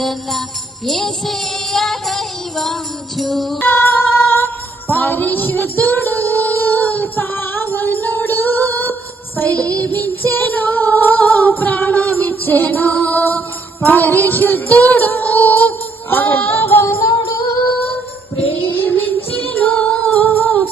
పేరన్న యేసయ్య దైవం పరిశుద్ధుడు పావనుడు ప్రేమించెను ప్రాణమిచ్చెను పరిశుద్ధుడు పావనుడు ప్రేమించెను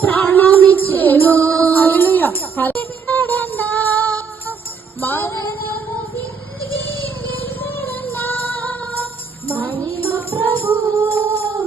ప్రాణమిచ్చెను మరణము మహిమ ప్రభు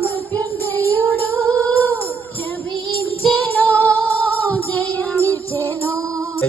మృత్యుంజయుడు క్షమించెను జయమిచ్చెను.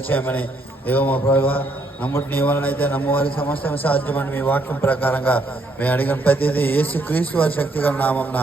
చేయమని దేవ మా ప్రభువా, నమ్ముటి నీ వలనైతే నమ్మవారి సమస్తం సాధ్యమని మీ వాక్యం ప్రకారంగా మేము అడిగిన ప్రతిదీ యేసుక్రీస్తు వారి శక్తిగల నామమున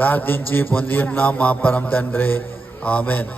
ప్రార్థించి పొంది ఉన్నాం మా పరమ తండ్రి. ఆమేన్.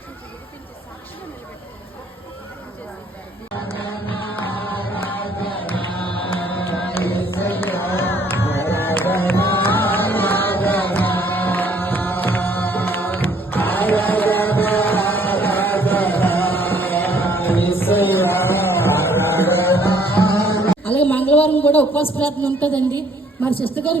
అలాగే మంగళవారం కూడా ఉపవాస ప్రార్థన ఉంటుందండి. మరి సిస్టర్ గారు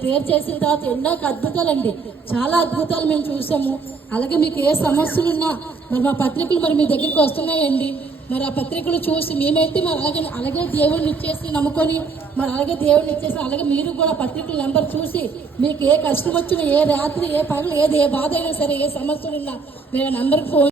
ప్రేయర్ చేసిన తర్వాత ఎన్నో అద్భుతాలండి, చాలా అద్భుతాలు మేము చూసాము. అలాగే మీకు ఏ సమస్యలు ఉన్నా మరి మా పత్రికలు మరి మీ దగ్గరికి వస్తున్నాయండి. మరి ఆ పత్రికలు చూసి మేమైతే మరి అలాగే దేవుడిని ఇచ్చేసి నమ్ముకొని మరి అలాగే దేవుడిని ఇచ్చేసి అలాగే మీరు కూడా పత్రికల నెంబర్ చూసి మీకు ఏ కష్టం వచ్చినా, ఏ రాత్రి ఏ పగలు ఏది ఏ బాధ అయినా సరే, ఏ సమస్యలు ఉన్నా మీరు ఆ నెంబర్కి ఫోన్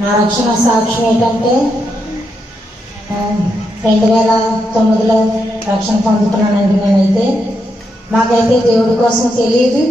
నా రక్షణ సాక్ష్యం ఏంటంటే 2009లో రక్షణ పొందుతున్నానండి. నేనైతే మాకైతే దేవుడి కోసం తెలియదు.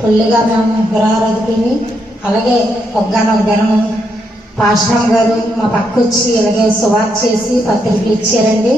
ఫుల్గా మేము విరారాధికుని. అలాగే ఒక్కగానొక్క దినము పాస్టర్ గారు మా పక్క వచ్చి ఇలాగే సువార్త చేసి పత్రికలు ఇచ్చారండి.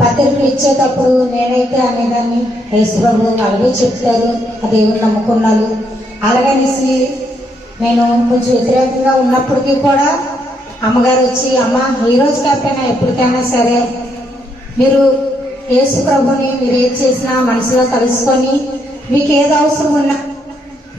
పత్రికలు ఇచ్చేటప్పుడు నేనైతే అనేదాన్ని యేసుబాబు అలాగే చెప్తారు, ఆ దేవుని నమ్ముకున్నాను అలాగనేసి నేను కొంచెం వ్యతిరేకంగా ఉన్నప్పటికీ కూడా అమ్మగారు వచ్చి, అమ్మ ఈరోజు కాకపోయినా ఎప్పటికైనా సరే మీరు యేసు ప్రభుని మీరు ఏది చేసినా మనసులో కలుసుకొని మీకు ఏది అవసరం ఉన్నా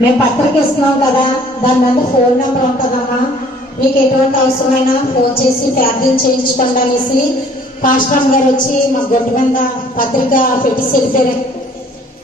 మేము పత్రిక ఇస్తున్నాం కదా, దాని మీద ఫోన్ నెంబర్ ఉంటుందమ్మా, మీకు ఎటువంటి అవసరమైనా ఫోన్ చేసి ప్రార్థన చేయించుకోండి అనేసి పాస్టర్ గారు వచ్చి మా గొడ్డు మీద పత్రిక పెట్టేసి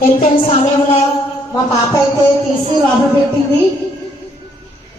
వెళ్ళిపోయిన సమయంలో మా పాప అయితే తీసి లోపల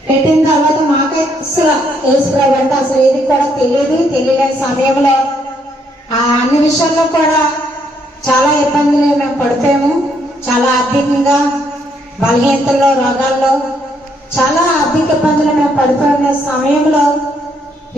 పెట్టిన తర్వాత మాకైతే అసలు యేసుప్రభు అంటే అసలు ఏది కూడా తెలియలేని సమయంలో అన్ని విషయాల్లో కూడా చాలా ఇబ్బందులు మేము పడిపోయాము. చాలా ఆర్థికంగా బలహీనతల్లో, రోగాల్లో చాలా ఆర్థిక ఇబ్బందులు మేము పడిపోయిన సమయంలో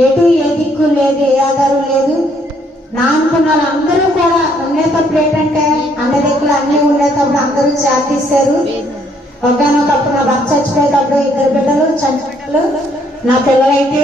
ఎటు ఏ దిక్కు లేదు, ఏ ఆధారం లేదు. నా అనుకున్న అందరూ కూడా ఉండేటప్పుడు ఏంటంటే అన్ని దిక్కులు అన్నీ ఉండేటప్పుడు అందరూ చేర్తీశారు. ఒకనొకప్పుడు నా భర్త చచ్చిపోయేటప్పుడు 2 బిడ్డలు చనిపోయారు. నా పిల్లలైతే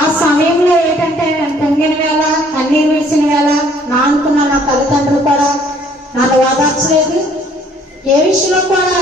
ఆ సమయంలో ఏంటంటే నేను పొంగిన వేళ, కన్నీరు విడిచిన వేళ నా అనుకున్న నా తల్లిదండ్రులు కూడా నన్ను ఓదార్చలేదు, ఏ విషయంలో కూడా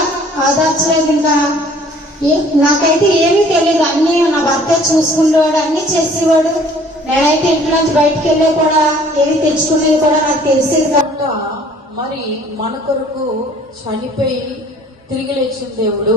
ఓదార్చలేదు. ఇంకా నాకైతే ఏమీ తెలియదు. అన్నీ నా భర్త చూసుకునేవాడు, అన్నీ చేసేవాడు. నేనైతే ఇంట్లోంచి బయటకు వెళ్ళి కూడా ఏమి తెచ్చుకునేది కూడా నాకు తెలిసేది కాక మరి మన కొరకు చనిపోయి తిరిగి లేచిన దేవుడు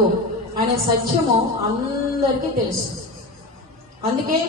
ఆయన సత్యము అందరికీ తెలుసు. అందుకే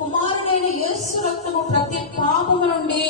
కుమారుడైన యేసు రక్తము ప్రతి పాపము నుండి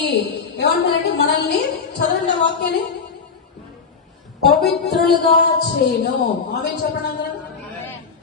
ఏమంటారంటే మనల్ని చదవండి వాక్యాన్ని పవిత్రులుగా చేయను. ఆమె చెప్పండి అందరూ.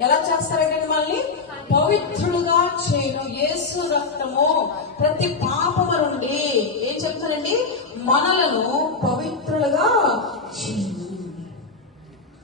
ఎలా చేస్తారంటే మనల్ని పవిత్రులుగా చేయను. యేసు రక్తము ప్రతి పాపము నుండి ఏం చెప్తారండి, మనలను పవిత్రులుగా చేయను.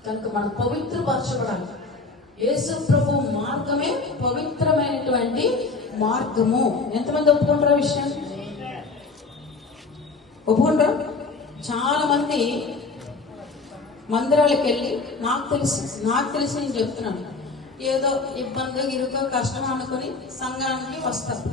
కనుక మనం పవిత్రపరచబడాలి. యేసు ప్రభు మార్గమే పవిత్రమైనటువంటి మార్గము. ఎంతమంది ఒప్పుకుంటారు విషయం? ఒప్పుకుంటారు. చాలా మంది మందిరాలకు వెళ్ళి నాకు తెలిసి నేను చెప్తున్నాను, ఏదో ఇబ్బంది ఇరుక కష్టం అనుకుని సంఘానికి వస్తారు.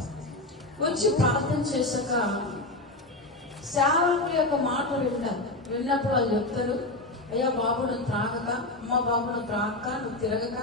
వచ్చి ప్రార్థన చేశాక సేవకుల యొక్క మాట విన్నప్పుడు వాళ్ళు చెప్తారు, అయ్యా బాబు నువ్వు త్రాగక, అమ్మ బాబు నువ్వు త్రాగక, నువ్వు తిరగక,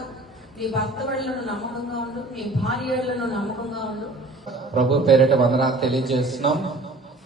నీ భర్త వాళ్ళను నమ్మకంగా ఉండు, నీ భార్య వాళ్ళను నమ్మకంగా ఉండు. ప్రభు పేరిట వందనాలు తెలియజేస్తున్నాం.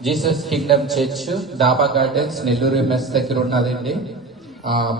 జీసస్ కింగ్డమ్ చర్చ్ డాబా గార్డెన్స్ నెల్లూరు ఎంఎస్ దగ్గర ఉన్నదండి.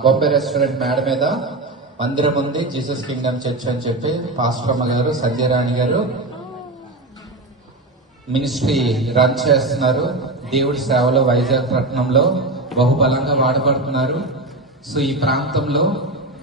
బొంబే రెస్టారెంట్ మేడ మీద మందిరం ఉంది, జీసస్ కింగ్డమ్ చర్చ్ అని చెప్పి పాస్టర్ అమ్మ గారు సంజయ్ రాణి గారు మినిస్ట్రీ రన్ చేస్తున్నారు. దేవుడి సేవలో వైజాగ్ పట్టణంలో బహుబలంగా వాడబడుతున్నారు. సో ఈ ప్రాంతంలో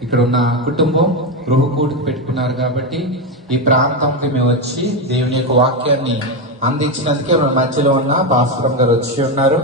ఇక్కడ ఉన్న కుటుంబం గృహకూటికి పెట్టుకున్నారు కాబట్టి ఈ ప్రాంతంకి మేము వచ్చి దేవుని యొక్క వాక్యాన్ని అందించినందుకే మన మధ్యలో ఉన్న భాస్కరం గారు వచ్చి ఉన్నారు.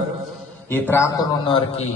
ఈ ప్రాంతంలో ఉన్న వారికి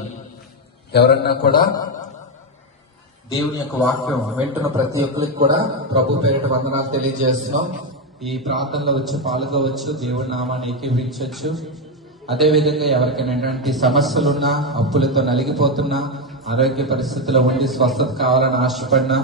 ఎవరన్నా కూడా దేవుని యొక్క వాక్యం వింటున్న ప్రతి ఒక్కరికి కూడా ప్రభు పేరిట వందనాలు తెలియజేస్తున్నాం. ఈ ప్రాంతంలో వచ్చి పాల్గొవచ్చు, దేవుడి నామాన్ని ఏకీవించవచ్చు. అదేవిధంగా ఎవరికైనా ఎటువంటి సమస్యలున్నా, అప్పులతో నలిగిపోతున్నా, ఆరోగ్య పరిస్థితుల్లో ఉండి స్వస్థత కావాలని ఆశపడినా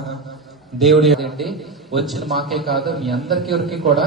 దేవుడు ఏంటంటే వచ్చిన మాకే కాదు మీ అందరికీ కూడా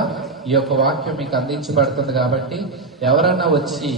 ఈ యొక్క వాక్యం మీకు అందించబడుతుంది. కాబట్టి ఎవరన్నా వచ్చి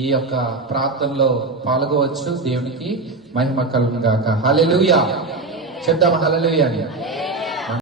ఈ యొక్క ప్రార్థనలో పాల్గొవచ్చు. దేవునికి మహిమ కలుగును గాక. హల్లెలూయా చెప్దాం, హల్లెలూయా అని.